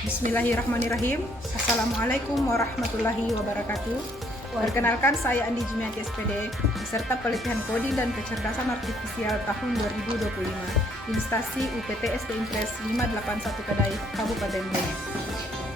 Bismillahirrahmanirrahim. Assalamualaikum warahmatullahi wabarakatuh. Perkenalkan, saya Andi Jumiati SPD, peserta pelatihan coding dan kecerdasan artifisial tahun 2025, instansi UPT SD Impres 581 Kedai, Kabupaten Bone.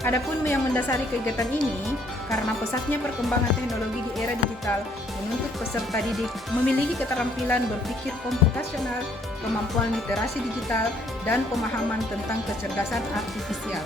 Adapun yang mendasari kegiatan ini, karena pesatnya perkembangan teknologi di era digital menuntut peserta didik memiliki keterampilan berpikir komputasional, kemampuan literasi digital, dan pemahaman tentang kecerdasan artifisial.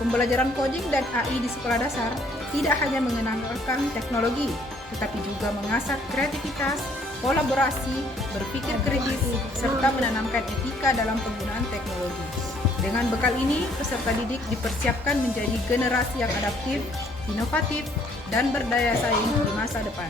Pembelajaran coding dan AI di sekolah dasar tidak hanya mengenalkan teknologi, tetapi juga mengasah kreativitas, kolaborasi, berpikir kritis, serta menanamkan etika dalam penggunaan teknologi. Dengan bekal ini, peserta didik dipersiapkan menjadi generasi yang adaptif, inovatif, dan berdaya saing di masa depan.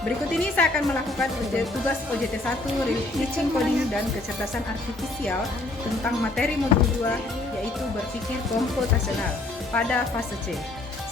Berikut ini saya akan melakukan tugas OJT 1 Teaching Coding dan Kecerdasan Artifisial tentang materi modul 2, yaitu berpikir komputasional pada fase C.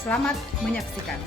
Selamat menyaksikan.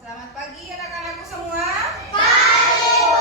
Selamat pagi anak-anakku semua. Pagi, Bu.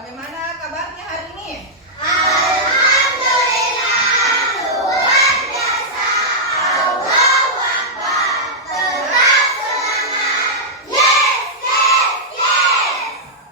Bagaimana kabarnya hari ini? Alhamdulillah, luar biasa. Allahu Akbar. Terus semangat. Yes, yes, yes.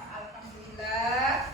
Alhamdulillah.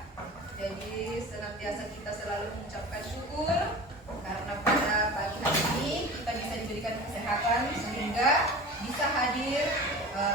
Jadi senantiasa kita selalu mengucapkan syukur karena pada pagi hari ini kita bisa diberikan kesehatan sehingga bisa hadir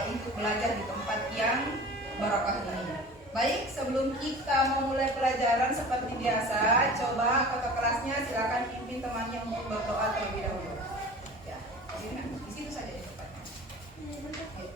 untuk belajar di tempat yang barokah ini. Baik, sebelum kita memulai pelajaran seperti biasa, coba kakak kelasnya silakan pimpin temannya untuk berdoa terlebih dahulu. Ya, di situ saja ya tempatnya. Ayo.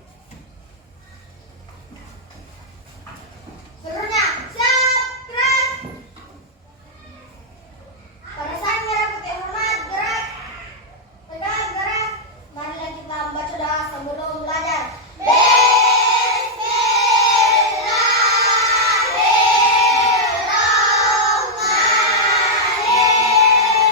Seluruhnya, subscribe. Barisan merah putih hormat, gerak. Tegak, gerak. Marilah kita membaca doa sebelum belajar.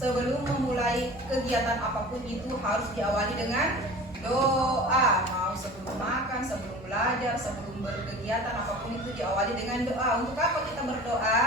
Sebelum memulai kegiatan apapun itu harus diawali dengan doa. Mau sebelum makan, sebelum belajar, sebelum berkegiatan apapun itu diawali dengan doa. Untuk apa kita berdoa?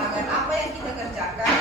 Agar apa yang kita kerjakan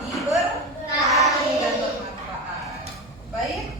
diberkahi dan bermanfaat. Baik,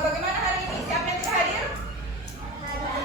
bagaimana hari ini? Siapa yang tidak hadir?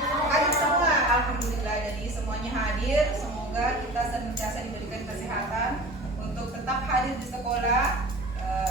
Hadir semua, alhamdulillah. Jadi semuanya hadir. Semoga kita senantiasa diberikan kesehatan untuk tetap hadir di sekolah. Ya.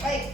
Baik,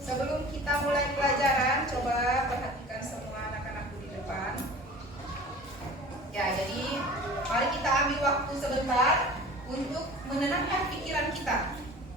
sebelum kita mulai pelajaran, coba perhatikan semua anak-anakku di depan. Ya, jadi mari kita ambil waktu sebentar untuk menenangkan pikiran kita.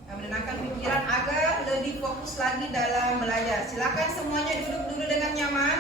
Menenangkan pikiran agar lebih fokus lagi dalam belajar. Silakan semuanya duduk dulu dengan nyaman.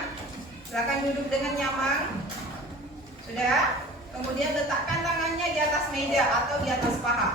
Silakan duduk dengan nyaman. Sudah? Kemudian letakkan tangannya di atas meja atau di atas paha.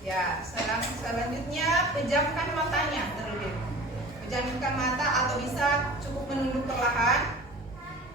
Ya, selanjutnya pejamkan matanya terlebih. Pejamkan mata atau bisa cukup menunduk perlahan.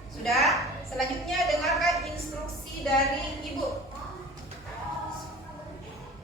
Sudah? Selanjutnya dengarkan instruksi dari ibu.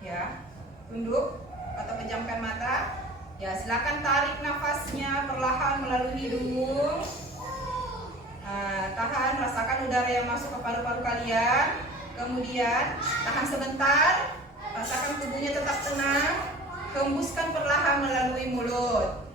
Ya, tunduk atau pejamkan mata. Ya, silakan tarik nafasnya perlahan melalui hidung. Tahan, rasakan udara yang masuk ke paru-paru kalian. Kemudian tahan sebentar. Rasakan tubuhnya tetap tenang. Hembuskan perlahan melalui mulut.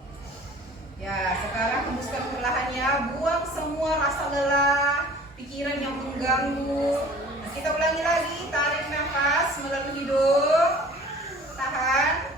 Ya, sekarang hembuskan perlahan ya. Buang semua rasa lelah, pikiran yang mengganggu. Nah, kita ulangi lagi. Tarik nafas melalui hidung, tahan,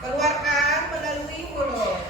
keluarkan melalui mulut.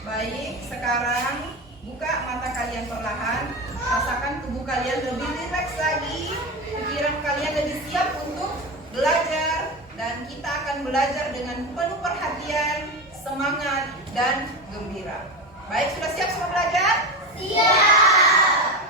Baik, sekarang buka mata kalian perlahan, rasakan tubuh kalian lebih rileks lagi, pikiran kalian lebih siap untuk belajar, dan kita akan belajar dengan penuh perhatian, semangat, dan gembira. Baik, sudah siap semua belajar? Siap.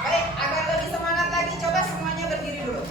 Baik, agar lebih semangat lagi, coba semuanya berdiri dulu.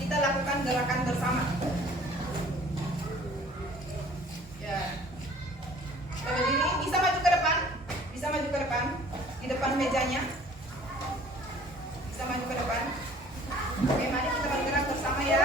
Kita lakukan gerakan bersama. Ya. Kita berdiri, bisa maju ke depan. Bisa maju ke depan. Di depan mejanya. Bisa maju ke depan. Oke, mari kita bergerak bersama ya.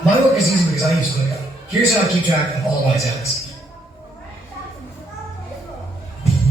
My work is easy because I use ClickUp. Here's how I keep track of all my tasks.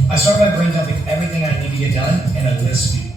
I start by brain dumping everything I need to get done in a list view.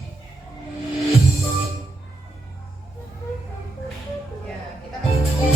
Ya, kita kasih.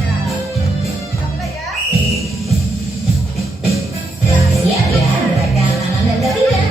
Ya, kita mulai ya. Siap ya, gerakan kanan dan ketiga.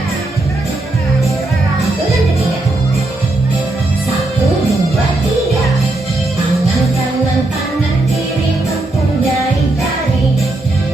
Satu dan ketiga. 1, 2, 3. Tangan kanan, tangan kiri tempuh jari jari.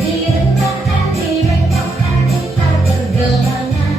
Direntangkan, direntangkan, putar pergelangan.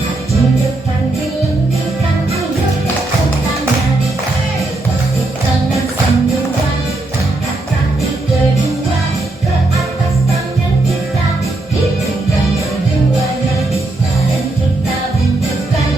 Kaki depan dilengkungkan, ayo tepuk tangan. Tepuk tangan semua, angkat kaki kedua ke atas tangan kita. Dipegang keduanya, badan kita bentukkan.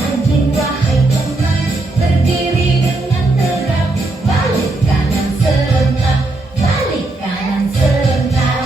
Rajin wahai teman, berdiri dengan tegak. Balik kanan serentak, balik kanan serentak.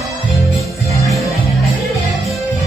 Sekarang gerakan kakinya,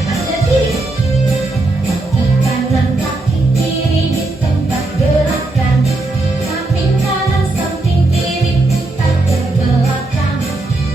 kanan dan kiri. Kaki kanan, kaki kiri di tempat gerakan. Samping kanan, samping kiri, putar ke belakang.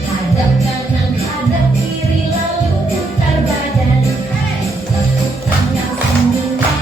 Hadap kanan, hadap kiri, lalu putar badan. Tepuk tangan semua,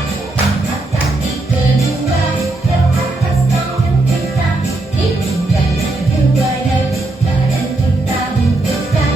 angkat kaki kedua ke atas tangan kita. Dipegang keduanya, badan kita bentukkan.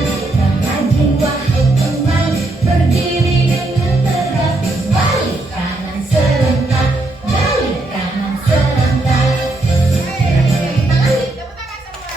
Rajin wahai teman, berdiri dengan tegak. Balik kanan serentak, balik kanan serentak. Gerakan tangan nih. Tepuk tangan semua.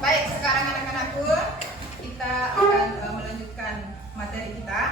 Baik, sekarang anak-anakku, kita akan melanjutkan materi kita.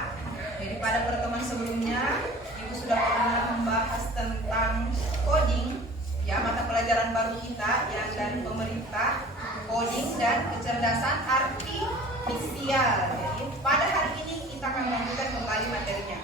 Jadi pada pertemuan sebelumnya, Ibu sudah pernah membahas tentang coding, ya, mata pelajaran baru kita yang dari pemerintah, coding dan kecerdasan artifisial. Jadi pada hari ini kita akan melanjutkan kembali materinya.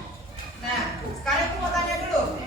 Nah, sekarang aku mau tanya dulu,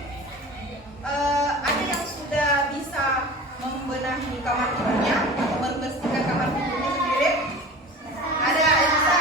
ada yang sudah bisa membenahi kamar tidurnya atau membersihkan kamar tidurnya sendiri? Ada yang bisa?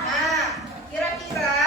Nah, kira-kira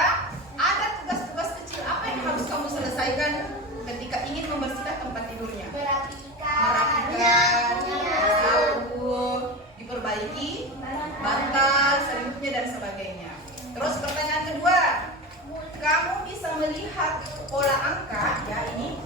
ada tugas-tugas kecil apa yang harus kamu selesaikan ketika ingin membersihkan tempat tidurnya? Merapikan, disapu, diperbaiki bantal, selimutnya dan sebagainya. Terus pertanyaan kedua, kamu bisa melihat pola angka, ya, ini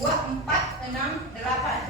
2, 4, 6, 8.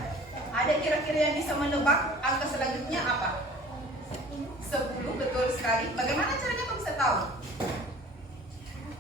Ada kira-kira yang bisa menebak angka selanjutnya apa? 10, betul sekali. Bagaimana caranya kamu bisa tahu?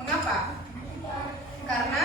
Mengapa? Karena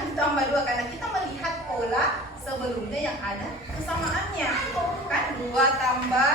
ditambah 2, karena kita melihat pola sebelumnya yang ada kesamaannya. Kan 2 tambah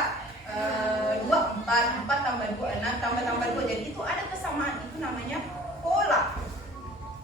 2, 4 tambah 2, 6 tambah 2. Jadi itu ada kesamaan, itu namanya pola.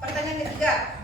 Pertanyaan ketiga,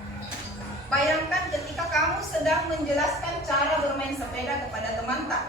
bayangkan ketika kamu sedang menjelaskan cara bermain sepeda kepada teman tak?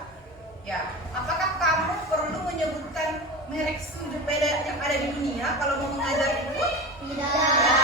Ya, apakah kamu perlu menyebutkan merek sepeda yang ada di dunia kalau mau mengajar itu? Tidak. Ya,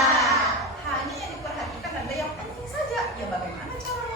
hanya yang diperhatikan ada yang penting saja. Ya, bagaimana cara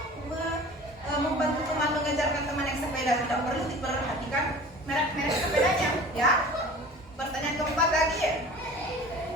membantu teman mengajarkan teman yang sepeda? Tidak perlu diperhatikan merek-merek sepedanya. Ya. Pertanyaan keempat lagi ya.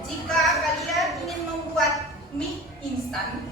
Jika kalian ingin membuat mie instan,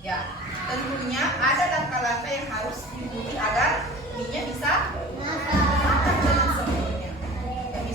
ya, tentunya ada langkah-langkah yang harus diikuti agar mie-nya bisa matang.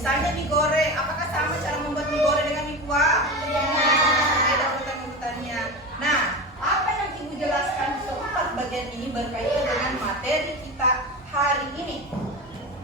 Misalnya mie goreng, apakah sama cara membuat mie goreng dengan mie kuah? Beda urutan-urutannya. Nah, apa yang Ibu jelaskan keempat bagian ini berkaitan dengan materi kita hari ini,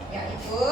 yaitu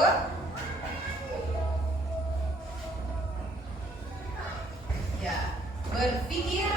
berpikir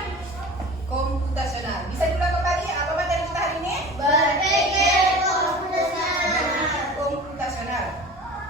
komputasional. Bisa diulang kembali apa materi kita hari ini? Berpikir komputasional. Berpikir komputasional.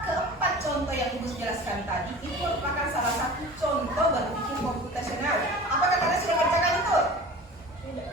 Keempat contoh yang Ibu jelaskan tadi itu merupakan salah satu contoh berpikir komputasional. Apakah kalian sudah kerjakan itu?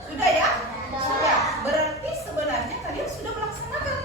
Sudah ya? Sudah. Berarti sebenarnya kalian sudah melaksanakan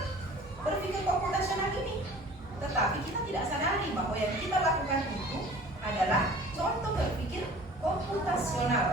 berpikir komputasional ini. Tetapi kita tidak sadari bahwa yang kita lakukan itu adalah contoh berpikir komputasional.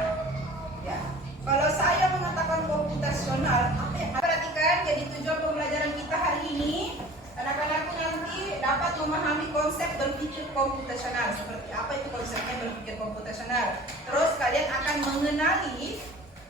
Ya. Kalau saya mengatakan komputasional, apa yang perhatikan jadi tujuan pembelajaran kita hari ini, anak-anakku nanti dapat memahami konsep berpikir komputasional. Seperti apa itu konsepnya berpikir komputasional. Terus kalian akan mengenali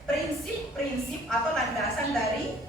prinsip-prinsip atau landasan dari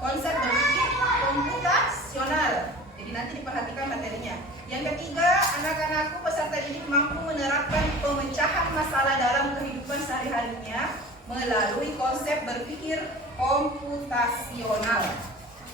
konsep berpikir komputasional. Jadi nanti diperhatikan materinya. Yang ketiga, anak-anakku peserta didik mampu menerapkan pemecahan masalah dalam kehidupan sehari-harinya melalui konsep berpikir komputasional.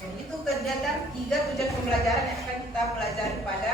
Jadi itu kegiatan 3 tujuan pembelajaran yang akan kita pelajari pada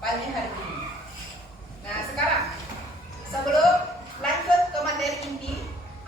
pagi hari ini. Nah, sekarang sebelum lanjut ke materi inti,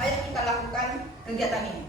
ayo kita lakukan kegiatan ini.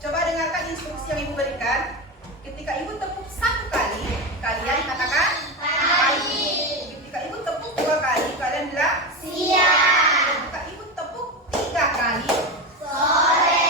Coba dengarkan instruksi yang Ibu berikan. Ketika Ibu tepuk 1 kali, kalian katakan pagi. Ketika Ibu tepuk 2 kali, kalian bilang Siang. Ketika Ibu tepuk 3 kali, Sore.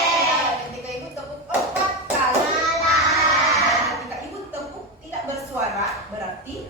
ketika Ibu tepuk 4 kali, dan ketika Ibu tepuk tidak bersuara, berarti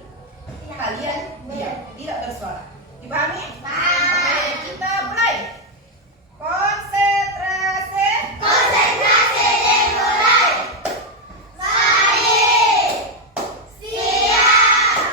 kalian diam, tidak bersuara. Dipahami? Oke, kita mulai. Konsentrasi. Konsentrasi dimulai. Pagi. Siang.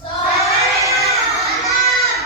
Sore. Malam.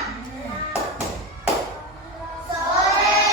Sore.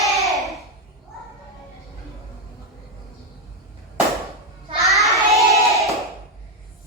Pagi.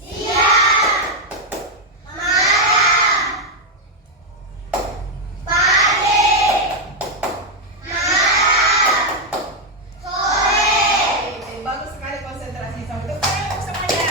Siang. Malam. Pagi. Malam. Sore. Bagus sekali konsentrasi sampai itu. Ayo semuanya.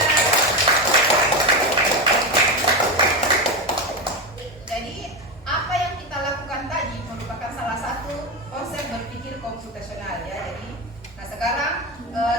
Jadi apa yang kita lakukan tadi merupakan salah satu konsep berpikir komputasional ya. Jadi, nah sekarang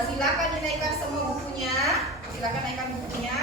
silakan dinaikkan semua bukunya. Silakan naikkan bukunya.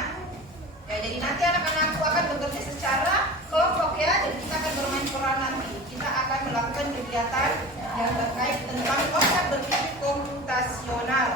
Ya, jadi nanti anak-anakku akan bekerja secara kelompok ya. Jadi kita akan bermain peran nanti. Kita akan melakukan kegiatan yang terkait tentang konsep berpikir komputasional.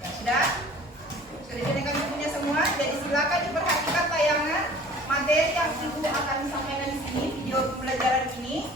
Ya, sudah? Sudah dinaikkan bukunya semua. Jadi silakan diperhatikan tayangan materi yang Ibu akan sampaikan di sini, video pembelajaran ini.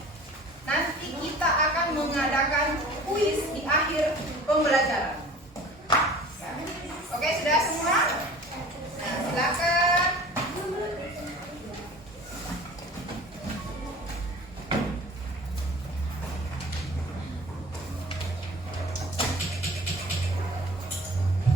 Nanti kita akan mengadakan kuis di akhir pembelajaran. Ya. Oke, sudah semua? Nah, silakan.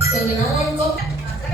Pengenalan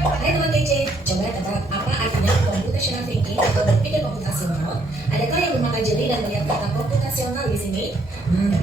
Hai teman kece, coba tebak apa artinya computational thinking atau berpikir komputasional? Adakah yang mempelajari dan melihat kata komputasional di sini?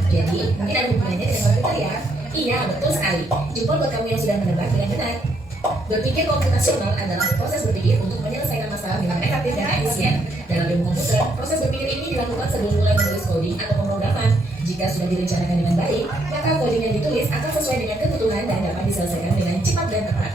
Jadi mungkin ada hubungannya dengan komputer ya? Iya, betul sekali. Jempol buat kamu yang sudah menebak dengan benar. Berpikir komputasional adalah proses berpikir untuk menyelesaikan masalah dengan efektif dan efisien. Dalam ilmu komputer, proses berpikir ini dilakukan sebelum mulai menulis coding atau pemrograman. Jika sudah direncanakan dengan baik, maka coding yang ditulis akan sesuai dengan kebutuhan dan dapat diselesaikan dengan cepat dan tepat.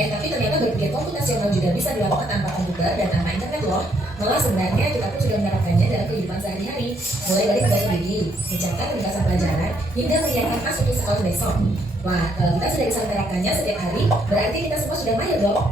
Tapi ternyata berpikir komputasional juga bisa dilakukan tanpa komputer dan tanpa internet loh. Malah sebenarnya kita pun sudah menerapkannya dalam kehidupan sehari-hari. Mulai dari membaca buku, mencatat ringkasan pelajaran, hingga menyiapkan tas untuk sekolah besok. Wah, kalau kita sudah bisa menerapkannya setiap hari, berarti kita semua sudah mahir dong.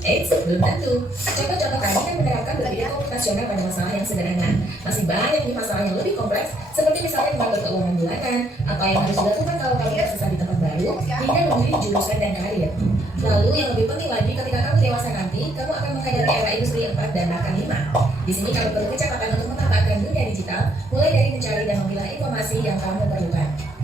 Belum tentu. Contoh-contoh tadi kan menerapkan berpikir komputasional pada masalah yang sederhana. Masih banyak nih masalah yang lebih kompleks, seperti misalnya mengatur keuangan bulanan, apa yang harus dilakukan kalau kamu tersesat di tempat baru, hingga memilih jurusan dan karir. Lalu yang lebih penting lagi, ketika kamu dewasa nanti, kamu akan menghadapi era industri 4 dan bahkan 5. Di sini kamu perlu kecepatan untuk memanfaatkan dunia digital, mulai dari mencari dan memilah informasi yang kamu perlukan,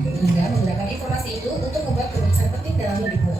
hingga menggunakan informasi itu untuk membuat keputusan penting dalam hidupmu.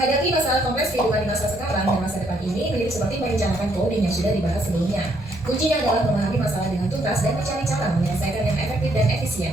Menghadapi masalah kompleks kehidupan di masa sekarang dan masa depan ini mirip seperti merencanakan coding yang sudah dibahas sebelumnya. Kuncinya adalah memahami masalah dengan tuntas dan mencari cara menyelesaikan yang efektif dan efisien.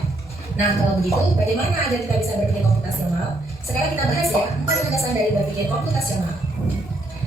Nah, kalau begitu, bagaimana agar kita bisa berpikir komputasional? Sekarang kita bahas ya, 4 landasan dari berpikir komputasional.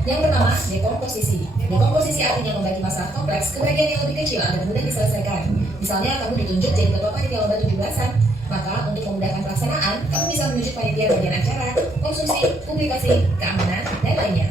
Yang pertama, dekomposisi. Dekomposisi artinya membagi masalah kompleks ke bagian yang lebih kecil agar mudah diselesaikan. Misalnya, kamu ditunjuk jadi ketua panitia lomba 17-an. Maka, untuk memudahkan pelaksanaan, kamu bisa menunjuk panitia bagian acara, konsumsi, publikasi, keamanan, dan lainnya.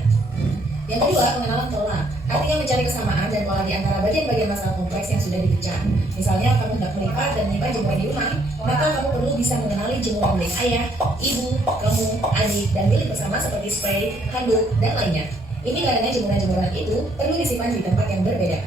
Yang kedua, pengenalan pola. Artinya mencari kesamaan dan pola di antara bagian-bagian masalah kompleks yang sudah dipecah. Misalnya, kamu hendak melipat dan menyimpan jemuran di rumah, maka kamu perlu bisa mengenali jemuran milik ayah, ibu, kamu, adik, dan milik bersama seperti spray, handuk, dan lainnya. Ini karena jemuran-jemuran itu perlu disimpan di tempat yang berbeda.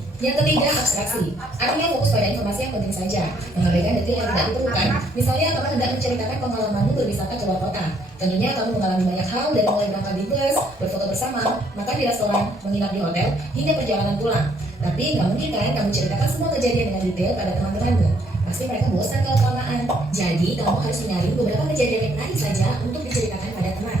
Yang ketiga, abstraksi. Artinya fokus pada informasi yang penting saja, mengabaikan detail yang tidak diperlukan. Misalnya, kamu hendak menceritakan pengalamanmu berwisata ke luar kota. Tentunya kamu mengalami banyak hal dari mulai berangkat di bus, berfoto bersama, makan di restoran, menginap di hotel, hingga perjalanan pulang. Tapi nggak mungkin kan kamu ceritakan semua kejadian dengan detail pada teman-temanmu. Pasti mereka bosan kalau kelamaan. Jadi, kamu harus menyaring beberapa kejadian yang menarik saja untuk diceritakan pada teman.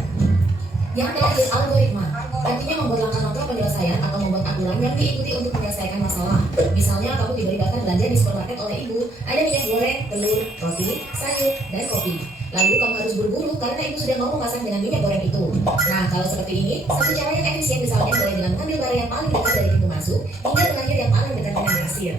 Yang terakhir, algoritma. Artinya membuat langkah-langkah penyelesaian atau membuat aturan yang diikuti untuk menyelesaikan masalah. Misalnya, kamu diberi daftar belanja di supermarket oleh ibu, ada minyak goreng, telur, roti, sayur, dan kopi. Lalu kamu harus buru-buru karena ibu sudah mau memasak dengan minyak goreng itu. Nah, kalau seperti ini, satu cara yang efisien misalnya mulai dengan mengambil barang yang paling dekat dari pintu masuk, hingga terakhir yang paling dekat dengan kasir.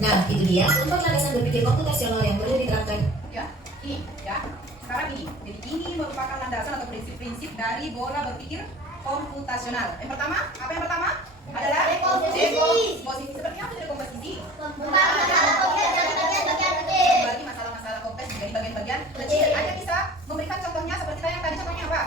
Nah, itu dia 4 landasan berpikir komputasional yang perlu diterapkan. Ya, ini ya. Sekarang ini. Jadi ini merupakan landasan atau prinsip-prinsip dari pola berpikir komputasional. Yang pertama, apa yang pertama? Adalah Dekomposisi. dekomposisi. Seperti apa dekomposisi? Membagi masalah kompleks jadi bagian-bagian kecil. Membagi masalah-masalah kompleks menjadi bagian-bagian kecil. Anda bisa memberikan contohnya seperti yang tadi. Contohnya apa?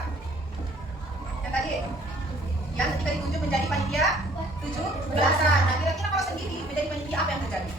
Yang tadi. Yang ketika ditunjuk menjadi panitia 17-an. Nah, kira-kira kalau sendiri menjadi panitia apa yang terjadi?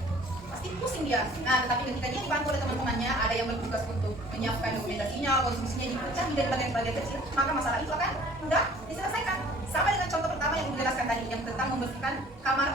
Pasti pusing dia. Nah, tetapi ketika dia dibantu oleh teman-temannya, ada yang bertugas untuk menyiapkan dokumentasinya, konsumsinya dipecah menjadi bagian-bagian kecil, maka masalah itu akan mudah diselesaikan. Sama dengan contoh pertama yang dijelaskan tadi, yang tentang membersihkan kamar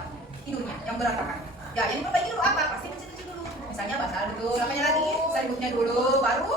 tidurnya yang berantakan. Ya, yang diperbaiki dulu apa? Pasti cuci dulu. Misalnya basah betul, apanya lagi? Selimutnya dulu, baru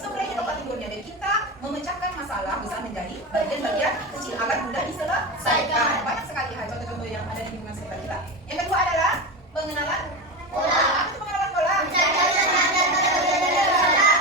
spraynya tempat tidurnya. Jadi kita memecahkan masalah besar menjadi bagian-bagian kecil agar mudah diselesaikan. Banyak sekali contoh-contoh yang ada di lingkungan sekitar kita. Yang kedua adalah pengenalan pola. Apa itu pengenalan pola?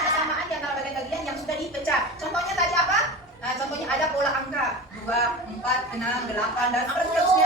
Kesamaan di antara bagian-bagian yang sudah dipecah. Contohnya tadi apa? Nah, contohnya ada pola angka 2, 4, 6, 8 dan apa seterusnya.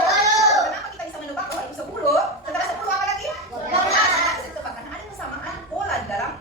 Kenapa kita bisa menebak bahwa itu 10? Setelah 10 apa lagi? 12. Ditebak karena ada kesamaan pola di dalam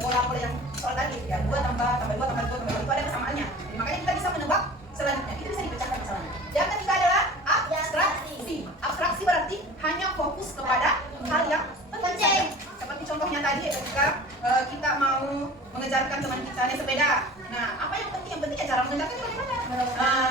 pola-pola yang soal tadi ya 2 tambah 2 tambah 2 tambah 2 itu ada kesamaannya. Jadi, makanya kita bisa menebak selanjutnya. Itu bisa dipecahkan masalahnya. Yang ketiga adalah abstraksi. Abstraksi berarti hanya fokus kepada hal yang penting. Seperti contohnya tadi ketika kita mau mengejarkan teman kita naik sepeda. Nah, apa yang penting? Yang penting ya cara mengejarkannya bagaimana?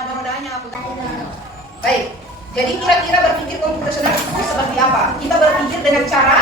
Rodanya apa? Baik. Jadi kira-kira berpikir komputasional itu seperti apa? Kita berpikir dengan cara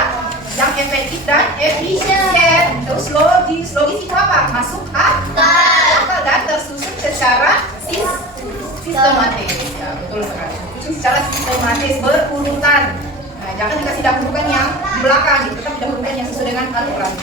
yang efektif dan efisien. Terus logis. Logis itu apa? Masuk akal dan tersusun secara sistematis. Ya, betul sekali. Secara sistematis berurutan. Nah, jangan dikasih dahulukan yang di belakang, gitu. Tetap dahulukan yang sesuai dengan aturan.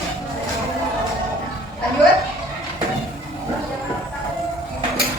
Lanjut.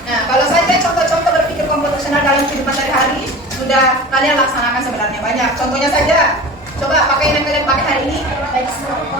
Nah, kalau saja contoh-contoh berpikir komputasional dalam kehidupan sehari-hari sudah kalian laksanakan sebenarnya banyak. Contohnya saja, coba pakaian yang kalian pakai hari ini.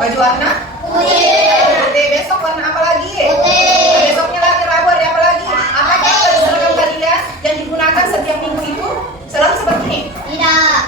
Baju warna putih. Besok warna apa lagi? Putih. Besoknya lagi Rabu hari apa lagi? Apakah seragam kalian yang digunakan setiap minggu itu selalu seperti ini? Tidak.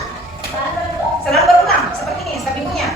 Selalu berulang seperti ini setiap minggunya.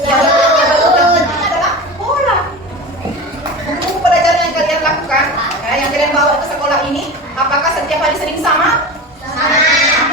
Yang berulang ini adalah pola. Buku pelajaran yang kalian lakukan, yang kalian bawa ke sekolah ini, apakah setiap hari Senin sama? Sama.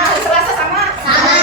Hari Selasa sama? Sama.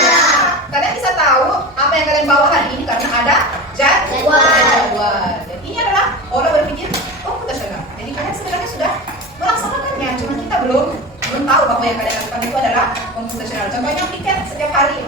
Kalian bisa tahu apa yang kalian bawa hari ini karena ada jadwal. Jadi ini adalah pola berpikir komputasional. Jadi kalian sebenarnya sudah melaksanakannya, cuma kita belum tahu bahwa yang kalian lakukan itu adalah komputasional. Contohnya tiket setiap hari.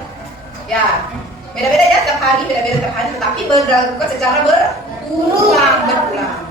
Ya, beda-beda ya setiap hari, tetapi dilakukan secara berulang.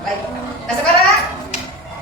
Baik. Nah, sekarang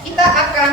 kita akan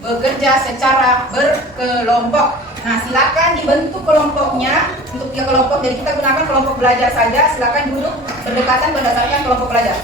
bekerja secara berkelompok. Nah, silakan dibentuk kelompoknya untuk 3 kelompok. Jadi kita gunakan kelompok belajar saja. Silakan duduk berdekatan berdasarkan kelompok belajar.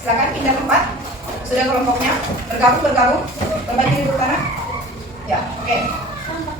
Silakan pindah tempat Sudah kelompoknya? Bergabung. Berbagi duduk tanah. Ya, oke.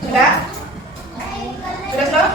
Sudah?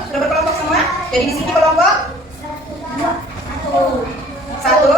Sudah berkelompok semua? Jadi di sini kelompok satu,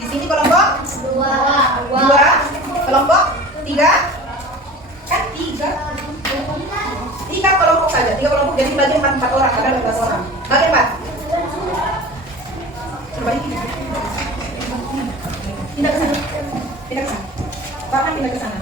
di sini kelompok dua, kelompok tiga, kan tiga kelompok saja, tiga kelompok jadi bagi empat orang, ada 12 orang. Bagi 4. Berbagi. Pindah ke sana. Farhan pindah ke sana.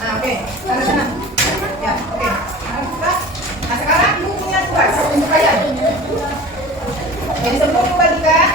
Nah, oke. Ke sana. Ya, oke. Nah, sekarang ibu punya tugas untuk kalian. Jadi sebelum membagikan,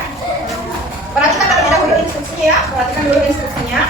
perhatikan terlebih dahulu instruksinya ya. Perhatikan dulu instruksinya.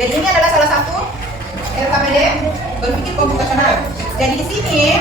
Jadi ini adalah salah satu RKPD berpikir komputasional. Jadi di sini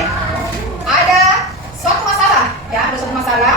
ada suatu masalah, ya, ada suatu masalah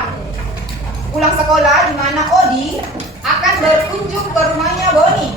pulang sekolah di mana Odi akan berkunjung ke rumahnya Boni.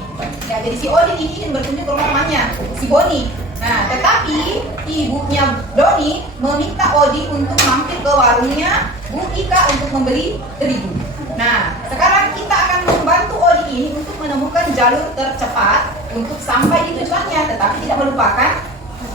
Ya, jadi si Odi ini ingin berkunjung ke rumah temannya, si Boni. Nah, tetapi ibunya Doni meminta Odi untuk mampir ke warungnya Bu Ika untuk membeli terigu. Nah, sekarang kita akan membantu Odi ini untuk menemukan jalur tercepat untuk sampai di tujuannya, tetapi tidak melupakan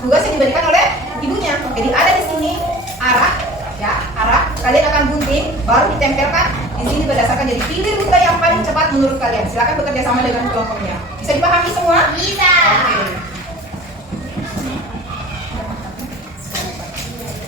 tugas yang diberikan oleh ibunya. Jadi ada di sini arah, ya, arah. Kalian akan gunting, baru ditempelkan di sini berdasarkan. Jadi pilih rute yang paling cepat menurut kalian. Silakan bekerja sama dengan kelompoknya. Bisa dipahami semua? Bisa. Oke.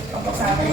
Kelompok satu.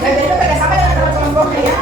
Jadi bekerja sama dengan teman kelompoknya ya.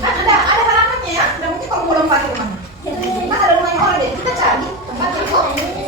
Kan ada halamannya ya. Tidak mungkin kamu mau lompat ke rumahnya. Kan ada rumahnya orang, jadi kita cari tempat itu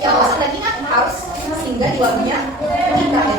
yang kosong dan ingat harus singgah di warungnya Ika ya.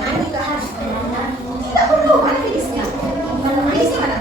Tidak perlu, mana filisnya? Filisnya mana?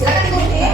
Silakan digunting.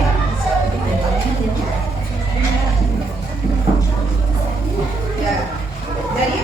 Ya, jadi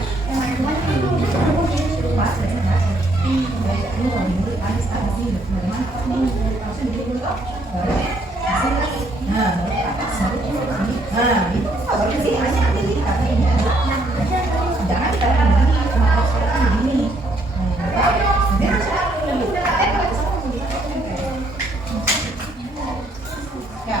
ya,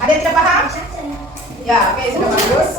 ada yang tidak paham? Ya, oke, sudah bagus.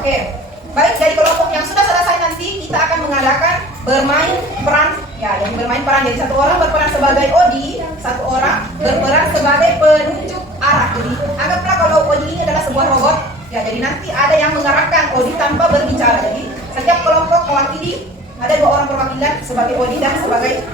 Oke, baik, dari kelompok yang sudah selesai nanti kita akan mengadakan bermain peran. Ya, jadi bermain peran. Jadi satu orang berperan sebagai Odi, satu orang berperan sebagai penunjuk arah. Jadi anggaplah kalau Odi ini adalah sebuah robot. Ya, jadi nanti ada yang mengarahkan Odi tanpa berbicara. Jadi setiap kelompok mewakili, ada 2 orang perwakilan sebagai Odi dan sebagai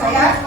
saya.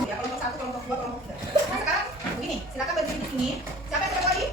Ya, kelompok 1, kelompok 2, kelompok 3. Nah, sekarang begini, silakan berdiri di sini. Siapa yang sudah Odi?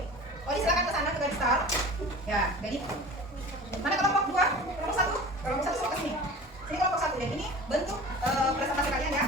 Odi silakan ke sana ke garis start. Ya, jadi mana kelompok 2? Kelompok 1. Kelompok 1 ke sini. Ini kelompok 1 ya. Ini bentuk presentasi kalian ya.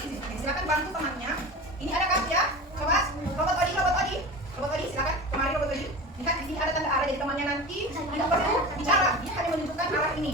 Sini. Silakan bantu temannya. Ini ada kartu ya. Coba robot Odi, silakan. Kemari robot Odi. Lihat di sini ada tanda arah, jadi temannya nanti tidak perlu bicara, dia hanya menunjukkan arah ini.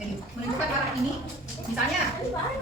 Jadi menunjukkan arah ini, misalnya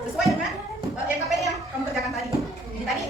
sesuai dengan RKPD yang kamu kerjakan tadi. Jadi tadi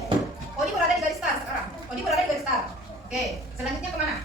Odi berada di garis start sekarang. Odi berada di garis start. Oke, selanjutnya kemana?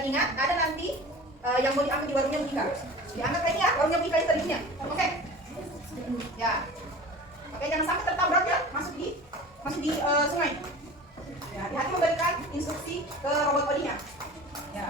Dan ingat, ada nanti yang mau diambil di warungnya Bika. Diangkat lagi ya, warungnya Bika itu tadinya. Oke? Ya. Oke, jangan sampai tertabrak ya, masuk di sungai. Ya, hati-hati memberikan instruksi ke robot bodinya. Ya.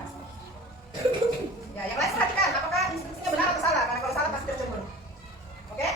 Ya, yang lain perhatikan apakah instruksinya benar atau salah, karena kalau salah pasti tercebur. Oke?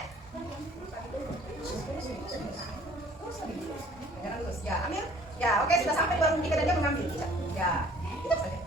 Jangan lurus. Ya, ambil. Ya, oke, sudah sampai di warung Bika dan dia mengambil. Ya, itu saja.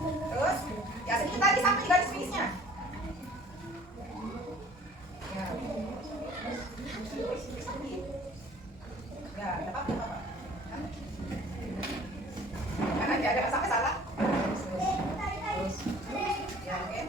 Terus, ya sedikit lagi sampai di garis finishnya. Ya. Ya, tidak apa-apa. Karena dia jangan sampai salah. Terus. Ya, oke.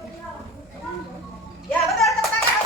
Ya, betul, tepuk tangan.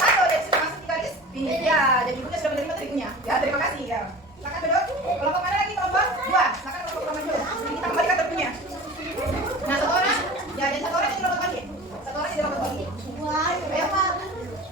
Satu, jadi sudah masuk di garis finish. Ya, jadi ibunya sudah menerima triknya. Ya, terima kasih. Ya. Silakan duduk. Kelompok mana lagi? Kelompok 2. Silakan kelompok pertama dulu. Jadi kita kembalikan triknya. Nah, satu orang. Ya, jadi satu orang jadi robot bagi. Satu orang jadi robot bagi. Ayo.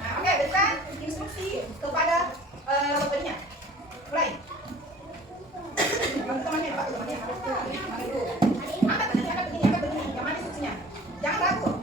Nah, oke, berikan instruksi kepada robot baginya. Mulai. Bantu temannya, Pak. Temannya. Angkat begini. Yang mana instruksinya? Jangan ragu.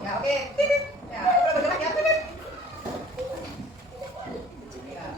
Ya, oke. Titit. Ya, udah bergerak ya. Titit. Ya.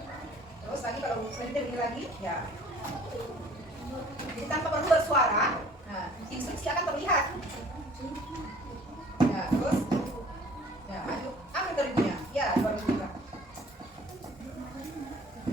Terus lagi kalau selanjutnya begini lagi, ya. Jadi tanpa perlu bersuara, nah, instruksi akan terlihat. Ya, terus. Ya, maju. Ambil teribunya. Ya, baru buka.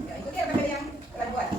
Ya, ikuti RPPD yang telah dibuat.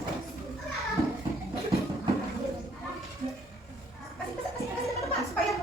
Kasih ke depan supaya.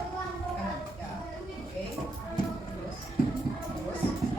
Ya, oke.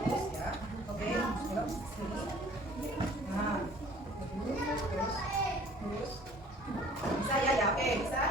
Terus ya. Oke, belok sini. Nah, terus. Bisa ya, oke, bisa.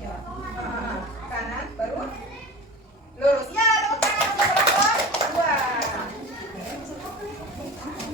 Ya. Nah, kanan, baru lurus. Ya, tepuk tangan untuk kelompok 2.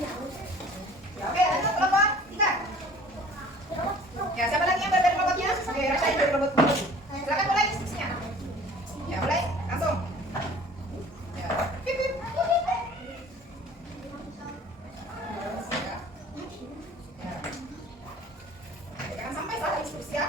Ya, oke, lanjut kelompok 3. Ya, siapa lagi yang dari robotnya? Oke, rasain dari robot. Silakan mulai instruksinya. Ya, mulai, langsung. Ya, pip pip. Terus, ya. Ya. Jangan sampai salah instruksi ya.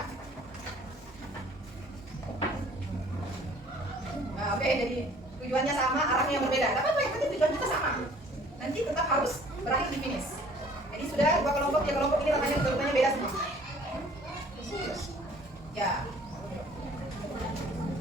Nah, oke, jadi tujuannya sama, arahnya yang berbeda. Tapi apa yang penting tujuan kita sama. Nanti tetap harus berakhir di finish. Jadi sudah dua kelompok, ya kelompok ini namanya urutannya beda semua. Ya.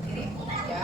Kiri. Ya.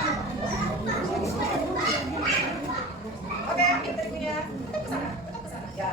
Oke, ambil teribunya. Tetap ke sana. Ya.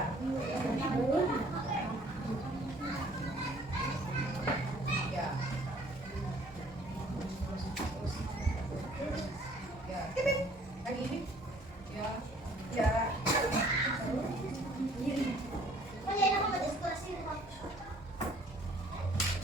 Ya. Ya. Tipit. Lagi ini. Ya. Ya.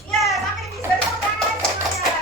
Ya, sampai di sini. Tepuk tangan semuanya.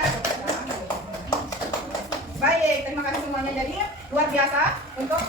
Baik, terima kasih semuanya. Jadi luar biasa untuk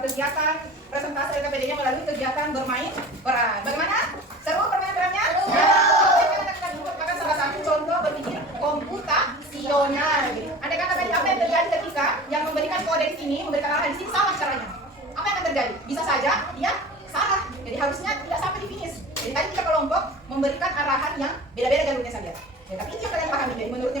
kegiatan presentasi LKPD-nya melalui kegiatan bermain peran. Bagaimana? Seru permainan perannya? Kita merupakan salah satu contoh berpikir komputasional. Andai kata tadi apa yang terjadi ketika yang memberikan kode di sini, memberikan arahan di sini salah caranya. Apa yang akan terjadi? Bisa saja dia salah. Jadi harusnya tidak sampai di finish. Jadi tadi tiga kelompok memberikan arahan yang beda-beda jalurnya saja. Ya, tapi itu yang kalian pahami. Jadi menurutnya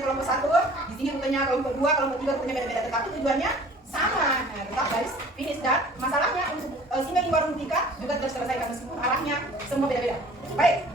kelompok 1, di sini rutenya kelompok 2, kelompok 3 rutenya beda-beda, tetapi tujuannya sama. Nah, tetap garis finish dan masalahnya untuk singa di warung Bika juga terselesaikan meskipun arahnya semua beda-beda. Baik.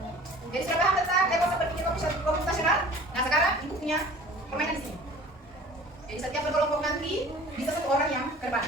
Jadi sudah paham tentang konsep berpikir komputasional. Nah, sekarang ibu punya permainan di sini. Jadi setiap berkelompok nanti bisa satu orang yang ke depan.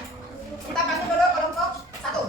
Kita panggil dulu kelompok 1.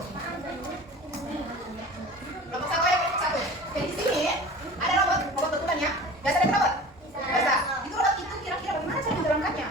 Kelompok 1 ya, kelompok 1. Oke, di sini ada robot betulan ya. Biasa ada robot? Biasa. Itu robot itu kira-kira bagaimana cara menjalankannya?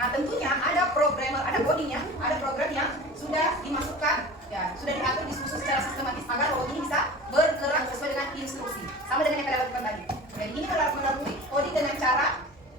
Nah, tentunya ada programmer, ada codingnya, ada program yang sudah dimasukkan, ya, sudah diatur, disusun secara sistematis agar robot ini bisa bergerak sesuai dengan instruksi. Sama dengan yang kalian lakukan tadi. Jadi ini melalui coding dengan cara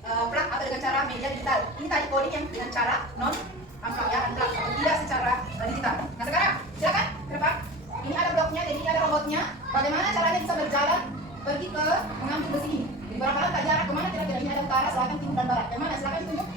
plug atau dengan cara media digital. Ini tadi coding yang dengan cara non plug ya, unplug atau tidak secara digital. Nah, sekarang silakan ke depan. Ini ada bloknya, jadi ini ada robotnya. Bagaimana caranya bisa berjalan pergi ke mengambil besi ini? Jadi barangkali tak jarak kemana kira-kira, ini ada utara, selatan, timur dan barat. Yang mana? Silakan ditunjuk.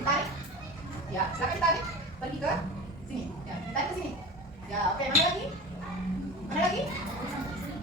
Ditarik. Ya, silakan ditarik. Pergi ke sini. Ya, ditarik ke sini. Ya, oke. Mana lagi? Mana lagi?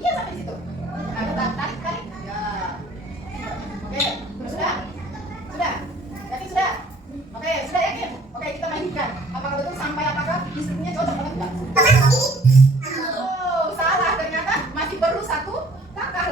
Iya, sampai di situ. Nah, tarik. Ya.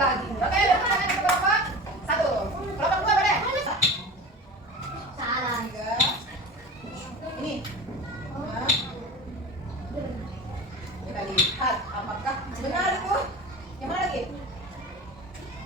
lagi. Oke, tangan ke kelompok 1. Kelompok 2 boleh? Salah. 3. Ini. Nah. Kita lihat apakah benar itu. Yang mana lagi?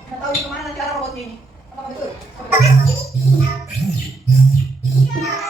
Kita tahu kemana nanti arah robotnya ini. Apakah betul? Yang kemana?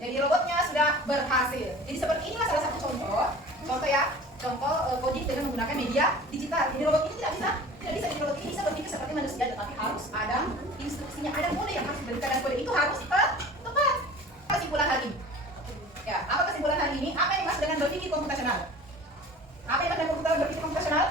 Jadi robotnya sudah berhasil. Jadi seperti inilah salah satu contoh. Contoh ya. Contoh coding dengan menggunakan media digital. Jadi robot ini tidak bisa. Jadi robot ini bisa berpikir seperti manusia, tetapi harus ada instruksinya, ada kode yang harus diberikan, dan kode itu harus tepat. Kesimpulan hari ini. Ya, apa kesimpulan hari ini? Apa yang dimaksud dengan berpikir komputasional? Apa yang dimaksud dengan berpikir komputasional?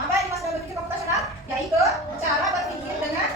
Apa yang dimaksud dengan berpikir komputasional? Yaitu cara berpikir dengan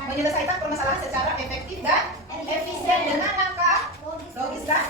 menyelesaikan permasalahan secara efektif dan efisien dengan langkah logis dan.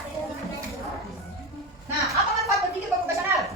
Nah, apa manfaat berpikir komputasional?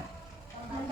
Yang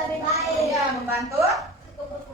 lebih baik. Ya, membantu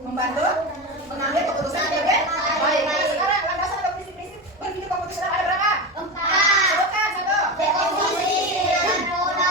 mengambil keputusan yang lebih baik. Nah, sekarang landasan atau prinsip-prinsip berpikir komputasional ada berapa? 4. Sebutkan 1. Definisi dan roda.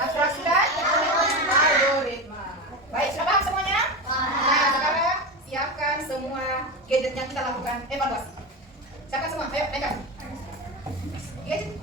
Abstraksi dan algoritma. Baik, sudah paham semuanya? Nah, sekarang siapkan semua gadget yang kita lakukan evaluasi. Siapkan semua, ayo naikkan. Gadget.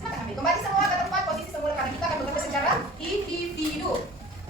Silakan ambil. Kembali semua ke tempat posisi semula karena kita akan bekerja secara individu.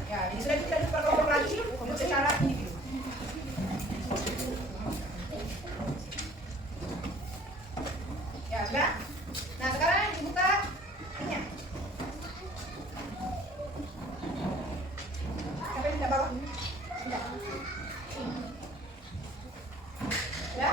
Ya, ini sudah tidak diperkelompok lagi untuk secara individu. Ya, sudah. Nah, sekarang dibuka ininya. Siapa yang tidak bawa? Tidak. Ya?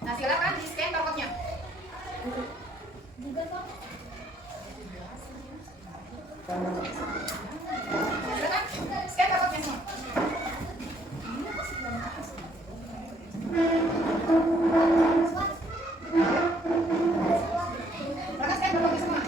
Nah, silakan di scan barcode-nya. Silakan scan barcode-nya semua. Silakan scan barcode-nya semua.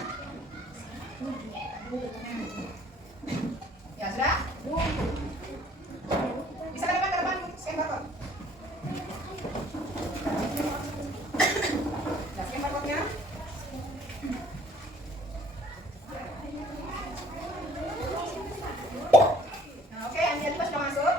Ya, sudah? Bisa ke depan scan barcode. Nah, scan barcode-nya. Nah, oke, yang dia sudah masuk.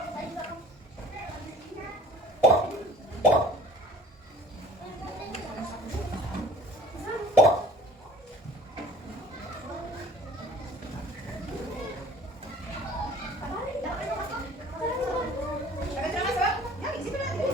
Siapa yang sudah masuk? Ya, di situ nanti.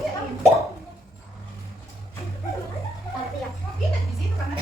Ini di situ karena.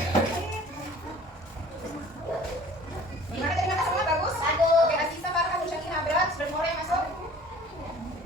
Gimana tadi mata semua bagus? Oke, Asisa, Farha, Musyakina, Berat, sudah semua orang yang masuk?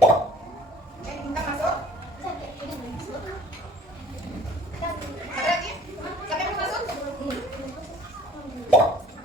Oke, Bintang masuk. Ada lagi? Siapa yang belum masuk?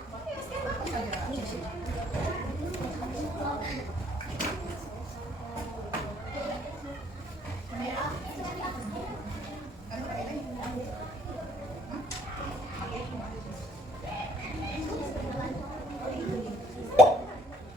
Oke, sekian bagus saja.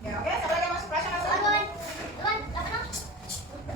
Ya, oke, siapa lagi yang masuk? Prasya masuk.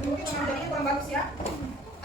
Mungkin memang jadinya kurang bagus ya.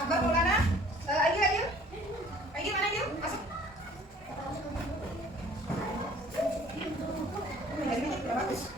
Akbar, Maulana, Aigil, mana Aigil? Masuk. Jadinya tidak bagus.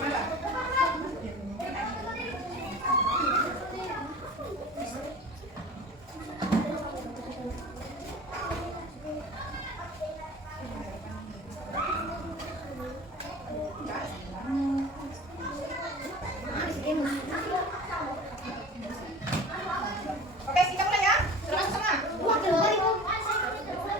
Mana? Oke, kita mulai ya. Sudah masuk semua?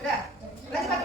Sudah. Ulang cepat.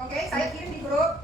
Oke, saya kirim di grup.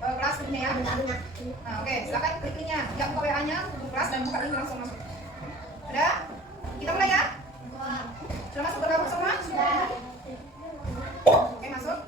Kelas punya ya. Nah, oke, silakan klik linknya. Ya, buka WA-nya, kelas dan buka link langsung masuk. Sudah? Kita mulai ya. Sudah masuk bergabung semua? Oke, masuk.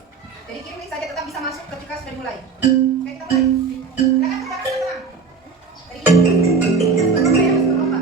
Jadi kirim link saja, tetap bisa masuk ketika sudah dimulai. Oke, kita mulai. Silakan buka teman-teman. Berlomba ya, berlomba.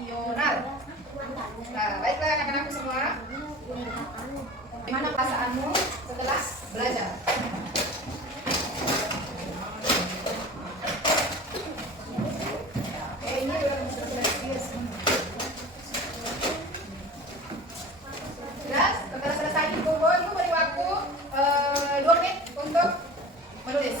menulis.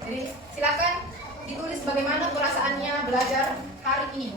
Jadi silakan ditulis bagaimana perasaannya belajar hari ini.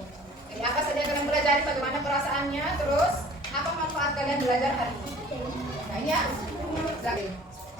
Jadi apa saja yang kalian pelajari, bagaimana perasaannya, terus apa manfaat kalian belajar hari ini. Nah ini ya.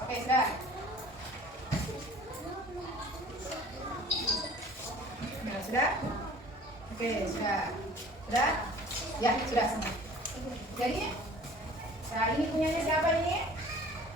Oke, sudah. Nah, sudah? Oke, sudah. Sudah? Ya, sudah semua. Jadi, nah ini punyanya siapa ini?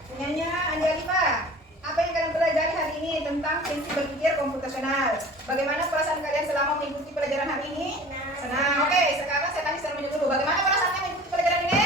Punyanya Andi Alifah. Apa yang kalian pelajari hari ini tentang prinsip berpikir komputasional? Bagaimana perasaan kalian selama mengikuti pelajaran hari ini? Senang. Oke, sekarang saya tanya secara menyeluruh. Bagaimana perasaannya mengikuti pelajaran ini?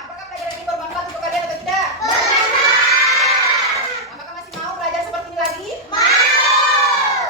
Apakah pelajaran ini bermanfaat untuk kalian atau tidak? Apakah masih mau belajar seperti ini lagi?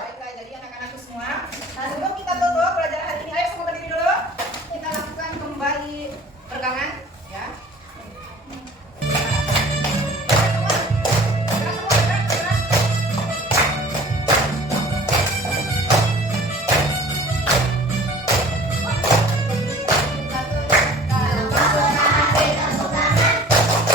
Baiklah, jadi anak-anakku semua. Nah, sebelum kita tutup pelajaran hari ini, ayo semua berdiri dulu. Kita lakukan kembali peregangan, ya.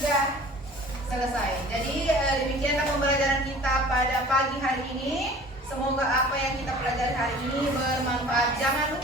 Sudah selesai. Jadi demikianlah pembelajaran kita pada pagi hari ini. Semoga apa yang kita pelajari hari ini bermanfaat. Jangan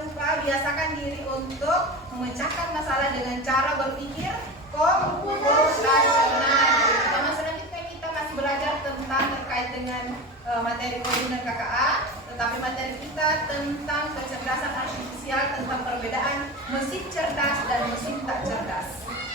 lupa biasakan diri untuk memecahkan masalah dengan cara berpikir komputasional. Tema selanjutnya kita masih belajar tentang terkait dengan materi coding dan KKA, tetapi materi kita tentang kecerdasan artifisial, tentang perbedaan mesin cerdas dan mesin tak cerdas.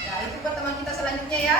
Ya, itu pertemuan kita selanjutnya ya.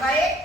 Baik.